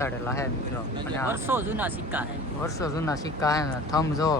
તાડેલા હે મિત્રો અને વર્ષો જૂના સિક્કા હે, વર્ષો જૂના સિક્કા હે ને થંભ જો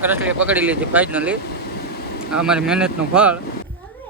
કરસલી પકડી લીધી ફાઇનલી અમારી મહેનતનું ફળ.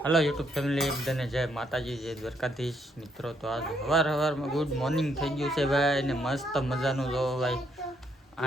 હલો યુટ્યુબ ફેમિલી બધાને જય માતાજી, જય દ્વારકાધીશ. મિત્રો તો આજ સવારમાં ગુડ મોર્નિંગ થઈ ગયું છે ભાઈ ને મસ્ત મજાનું જો ભાઈ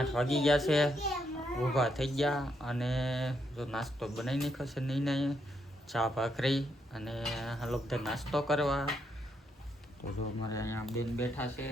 8 વાગી ગયા છે, ઊભા થઈ ગયા અને જો નાસ્તો બનાવી નાખ્યો છે. નહીં ચા ભાખરી અને હાલો બધા નાસ્તો કરવા. તો જો અમારે અહીંયા બેન બેઠા છે.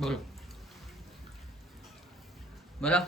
બોલો બોલો.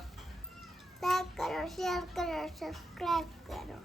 લાઈક કરો, શેર કરો, સબસ્ક્રાઇબ કરો.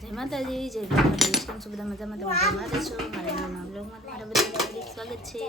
જય માતાજી, જય દ્વારકાધીશ. કેમ છો બધા? મજામાં? તમે મજામાં છો? મારા નાના બ્લોગમાં તમારા બધાનું હાર્દિક સ્વાગત છે.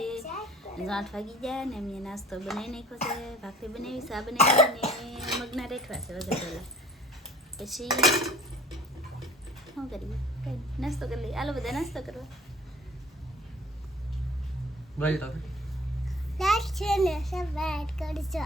8 વાગી ગયા ને અમે નાસ્તો બનાવી નાખ્યો છે. ભાખરી બનાવી, ચા બનાવી ને મગના રેઠવા છે વગર પહેલાં. પછી શું કરીએ? કઈ નાસ્તો કરી લઈએ. આલો બધા નાસ્તો કરવા. બોલ તો લાઈક છે ને સબસ્ક્રાઇબ કરજો.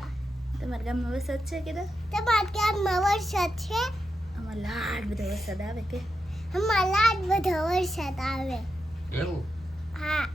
તમારા ગામમાં વરસાદ છે કે? તમારા ગામમાં વરસાદ છે? અમારે લાડ બધો વરસાદ આવે કે? અમારા બધો વરસાદ આવે. એવું હા,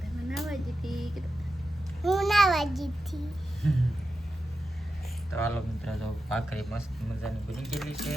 તમે નાવા જીતી કે? હું નાવા જીતી. તો હાલો મિત્ર જો ભાખરી મસ્ત મજાની બની ગયેલી છે.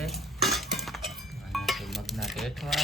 અહીંયાથી મગના રેઠવા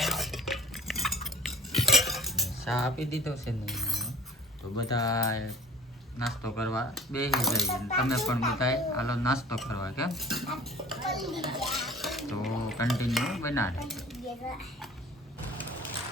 ચા આપી દીધો છે ને તો બધા નાસ્તો કરવા બેસી જઈએ. તમે પણ બધા હાલો નાસ્તો કરવા કેમ તો કન્ટિન્યુ બનાવે.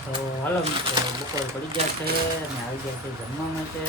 તો હાલો મિત્રો બપોર પડી ગયા છે અને આવી ગયા છે જમવા માટે.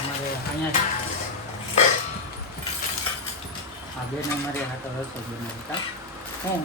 અમારે અહીંયા આ બેન અમારે હાથો રસો બનાવી હતા. શું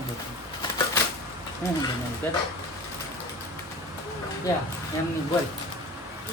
બનાવ્યું કે ક્યાં એમની બોલ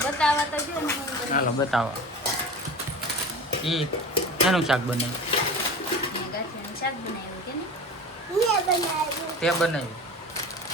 બતાવા તો જો ને. હાલો બતાવો. એ એનું શાક બનાવ્યું ગાંઠિયાનું શાક બનાવ્યું કે ને? મેં બનાવ્યું તે બનાવ્યું.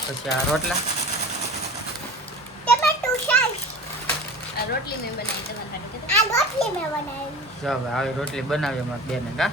પછી આ રોટલા ટમેટું શાક. આ રોટલી મેં બનાવી તમારા માટે કે? આ રોટલી મેં બનાવી. જો હવે આવી રોટલી બનાવી અમારે બેને કા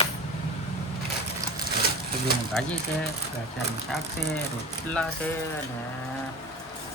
સુધીની ભાજી છે, ગાંઠિયાનું શાક છે, રોટલા છે અને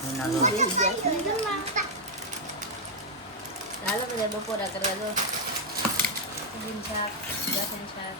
એના જો હાલો બધા બપોરા કરવા દો. ઊંધિયું શાક, ગાંઠિયાનું શાક.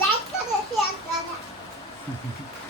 લાઈક કરો, શેર કરો.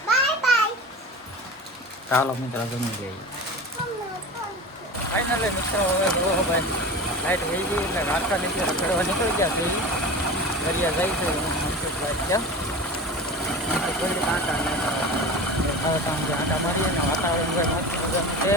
Bye bye. ચાલો મિત્રો જમી લઈએ. ફાઇનલી મિત્રો હવે જો ભાઈ લાઈટ વહી ગઈ એટલે રાસ્તા નીચે રખડવા નીકળી ગયા છે. દરિયા જાય છે મનસુખભાઈ ક્યાં કોઈ આંટા આંટા મારીએ ને વાતાવરણ ભાઈ મસ્ત મજાનું છે.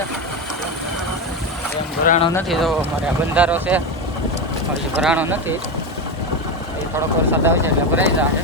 એમ ભરાણો નથી તો અમારે આ બંધારો છે હજી ભરાણો નથી. એ થોડોક વરસાદ આવશે એટલે ભરાઈ જશે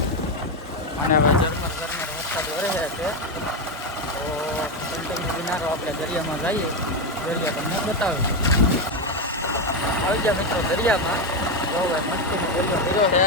અને હવે ઝરમર વરસાદ વરે છે. તો કન્ટિન્યુ કિનારો આપણે દરિયામાં જઈએ. દરિયા તમને બતાવ્યું આવી ગયા મિત્રો દરિયામાં. જો ભાઈ મસ્તીનો દરિયો ભર્યો છે.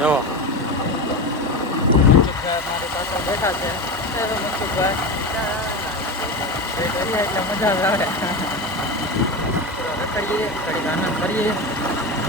જો મનસુખભાઈ મારી પાસે બેઠા છે. મનસુખભાઈ દરિયા એટલે મજા આવે. રખડીએ ઘડીક આનંદ કરીએ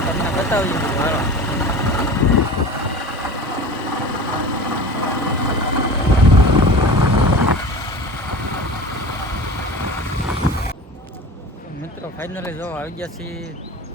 તમને બતાવીએ મારો. મિત્રો ફાઇનલી જો આવી ગયા છીએ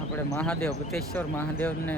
આપણે મહાદેવ ભૂતેશ્વર મહાદેવને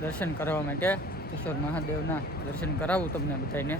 દર્શન કરવા માટે. ભૂતેશ્વર મહાદેવના દર્શન કરાવું તમને બધાને.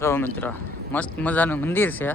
જો મિત્રો મસ્ત મજાનું મંદિર છે.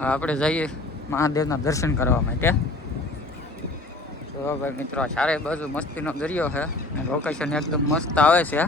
આપણે જઈએ મહાદેવના દર્શન કરવા માટે. તો ભાઈ મિત્રો ચારે બાજુ મસ્તીનો દરિયો છે અને લોકેશન એકદમ મસ્ત આવે છે.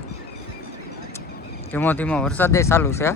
ધીમો ધીમો વરસાદે ચાલુ છે.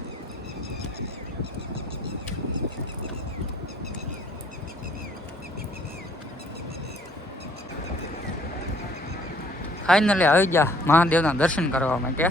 ફાઇનલી આવી ગયા મહાદેવના દર્શન કરવા માટે.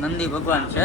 નંદી ભગવાન છે.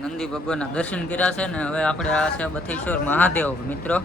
નંદી ભગવાનના દર્શન કર્યા છે ને હવે આપણે આ છે ભૂતેશ્વર મહાદેવ. મિત્રો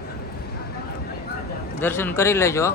દર્શન કરી લેજો.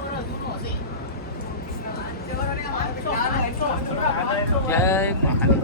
જય મહાદેવ.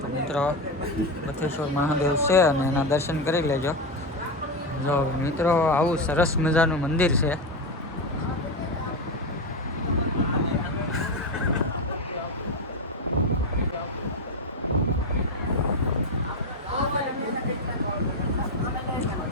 તો મિત્રો બથેશ્વર મહાદેવ છે અને એના દર્શન કરી લેજો. જો મિત્રો આવું સરસ મજાનું મંદિર છે.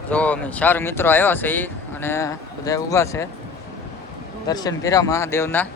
જો અમે 4 મિત્રો આવ્યા છે અને બધા ઊભા છે. દર્શન કર્યા મહાદેવના.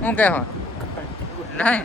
શું કહેવો? નહીં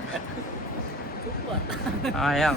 હા એમ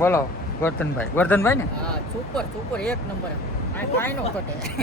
બોલો. ગોરધનભાઈ ને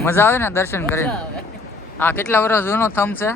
મજા આવે ને દર્શન કરીને? આ કેટલા વર્ષ જૂનો થમ છે?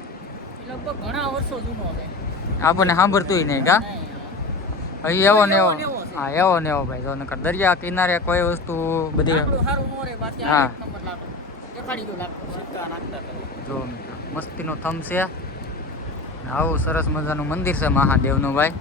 આપણને સાંભળતું નહીં કા? અહીં એવો ને એવો. હા એવો ને એવો ભાઈ. જો નકર દરિયા કિનારે કોઈ વસ્તુ બધી હા જો મસ્તીનો થમ છે. આવું સરસ મજાનું મંદિર છે મહાદેવનું ભાઈ.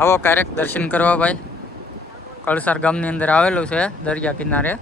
આવો ક્યારેક દર્શન કરવા ભાઈ. કળસાર ગામની અંદર આવેલું છે દરિયા કિનારે.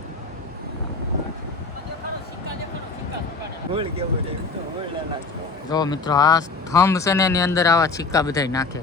જો મિત્રો આ થંભ છે ને એની અંદર આવા સિક્કા બધા નાખે.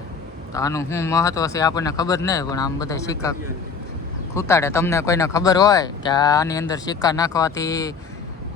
તો આનું શું મહત્વ છે આપણને ખબર નહીં, પણ આમ બધા સિક્કા ખૂતાડે. તમને કોઈને ખબર હોય કે આની અંદર સિક્કા નાખવાથી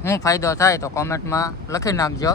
શું ફાયદો થાય તો કોમેન્ટમાં લખી નાખજો.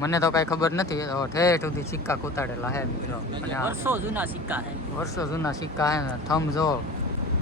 મને તો કાંઈ ખબર નથી. તો ઠેઠ સુધી સિક્કા ખૂતાડેલા હે મિત્રો. અને વર્ષો જૂના સિક્કા હે. વર્ષો જૂના સિક્કા હે ને થંભ જો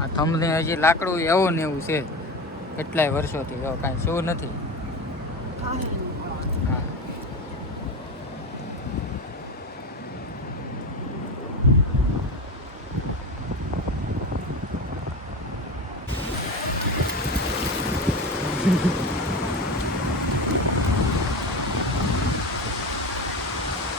આ થંભને હજી લાકડું એવું ને એવું છે કેટલાય વર્ષોથી. જો કાંઈ શું નથી.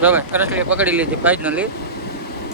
જો ભાઈ કરસલી પકડી લીધી ફાઇનલી.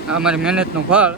આ અમારી મહેનતનું ફળ.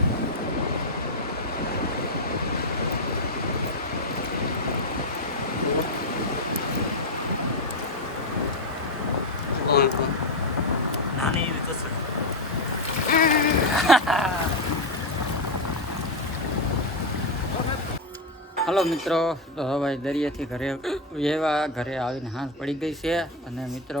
હલો મિત્રો, તો હવે દરિયાથી ઘરે આવીને હાંસ પડી ગઈ છે. અને મિત્રો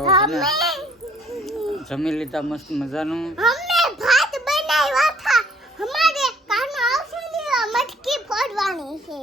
જમી લીધા મસ્ત મજાનું. हमने भात बनाया था. हमारे कान आवશે ને મટકી ફોડવાની છે.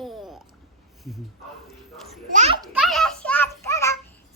લાઈક કરો, શેર કરો,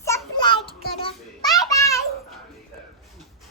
સબસ્ક્રાઇબ કરો. Bye bye.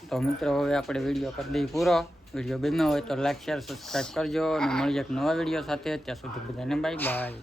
તો મિત્રો હવે આપણે વિડીયો કરી દઈએ પૂરો. વિડીયો ગમ્યો હોય તો લાઈક શેર સબસ્ક્રાઈબ કરજો અને મળીએ એક નવા વિડીયો સાથે. ત્યાં સુધી બધાને બાય બાય.